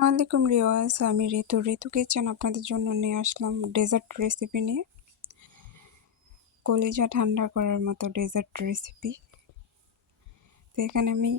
আসসালামাইকুম রিওয়াজ, আমি ঋতু কিচেন আপনাদের জন্য নিয়ে আসলাম ডেজার্ট রেসিপি নিয়ে। কলিজা ঠান্ডা করার মতো ডেজার্ট রেসিপি। তো এখানে আমি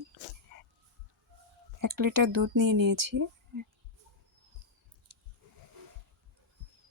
1 লিটার দুধ নিয়েছি।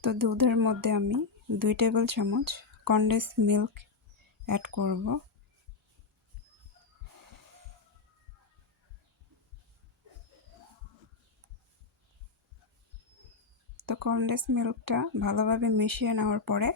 তো দুধের মধ্যে আমি 2 টেবিল চামচ কনডেন্স মিল্ক অ্যাড করব। তো কনডেন্স মিল্কটা ভালোভাবে মিশিয়ে নেওয়ার পরে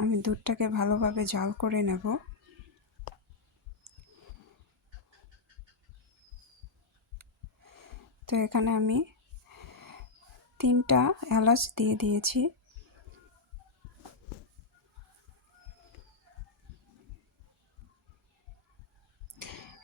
আমি দুধটাকে ভালোভাবে জাল করে নেব। তো এখানে আমি 3টা এলাচ দিয়ে দিয়েছি।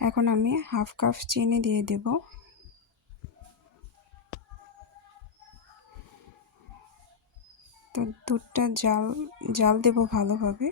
এখন আমি হাফ কাপ চিনি দিয়ে দেব। তো দুধটা জাল দেব ভালোভাবে।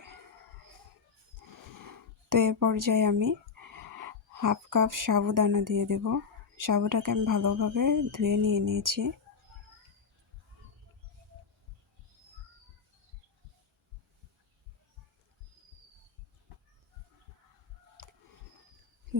তো এই পর্যায়ে আমি হাফ কাপ সাবুদানা দিয়ে দেব। সাবুটাকে আমি ভালোভাবে ধুয়ে নিয়েছি।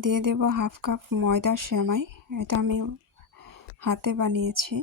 দিয়ে দেব হাফ কাপ ময়দা সেমাই, এটা আমি হাতে বানিয়েছি।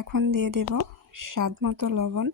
এখন দিয়ে দেব স্বাদমতো লবণ।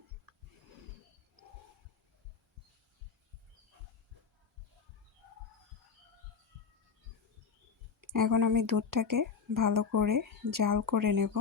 এখন আমি দুধটাকে ভালো করে জাল করে নেব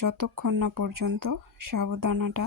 যতক্ষণ না পর্যন্ত সাবুদানাটা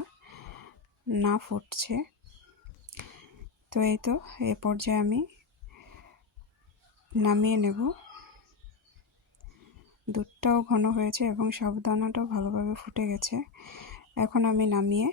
না ফুটছে। তো এই তো এ পর্যায়ে আমি নামিয়ে নেব। দুধটাও ঘন হয়েছে এবং সাবুদানাটাও ভালোভাবে ফুটে গেছে। এখন আমি নামিয়ে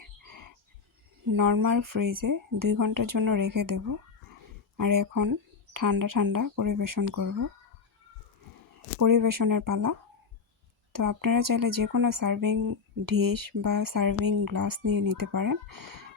নর্মাল ফ্রিজে 2 ঘন্টার জন্য রেখে দেব। আর এখন ঠান্ডা পরিবেশন করব। পরিবেশনের পালা। তো আপনারা চাইলে যে কোনো সার্ভিং ডিশ বা সার্ভিং গ্লাস নিয়ে নিতে পারেন।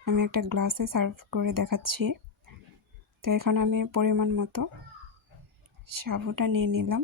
আমি একটা গ্লাসে সার্ভ করে দেখাচ্ছি। তো এখানে আমি পরিমাণ মতো সাবুটা নিয়ে নিলাম।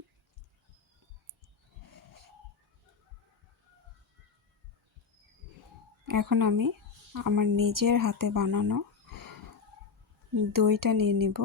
এখন আমি আমার নিজের হাতে বানানো দইটা নিয়ে নিব।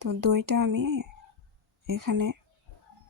তো দইটা আমি এখানে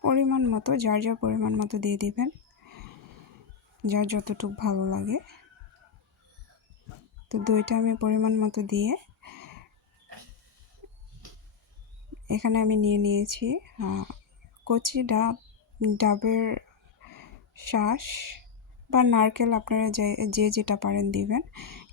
পরিমাণ মতো যার পরিমাণ মতো দিয়ে দিবেন, যার যতটুকু ভালো লাগে। তো দইটা আমি পরিমাণ মতো দিয়ে এখানে আমি নিয়েছি কচি ডাবের শাঁস বা নারকেল, আপনারা যে যেটা পারেন দিবেন।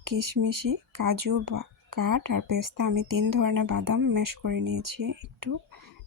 কিশমিশি, কাজু বা কাঠ আর পেস্তা, আমি 3 ধরনের বাদাম ম্যাশ করে নিয়েছি একটু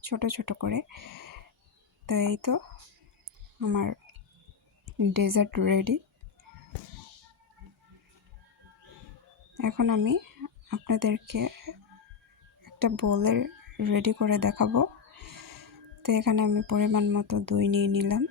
ছোট ছোট করে। তো এই তো আমার ডেজার্ট রেডি। এখন আমি আপনাদেরকে একটা বোলের রেডি করে দেখাবো। তো এখানে আমি পরিমাণ মতো দই নিয়ে নিলাম।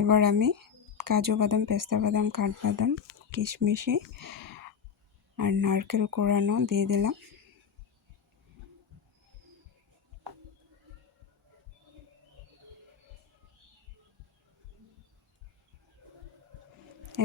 এবার আমি কাজু বাদাম, পেস্তা বাদাম, কাঠবাদাম, কিশমিশি আর নারকেল কোড়ানো দিয়ে দিলাম।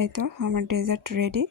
এই তো আমার ডেজার্ট রেডি।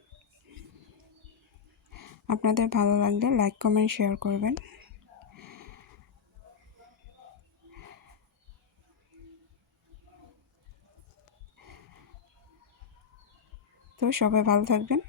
আপনাদের ভালো লাগলে লাইক, কমেন্ট, শেয়ার করবেন। তো সবাই ভালো থাকবেন।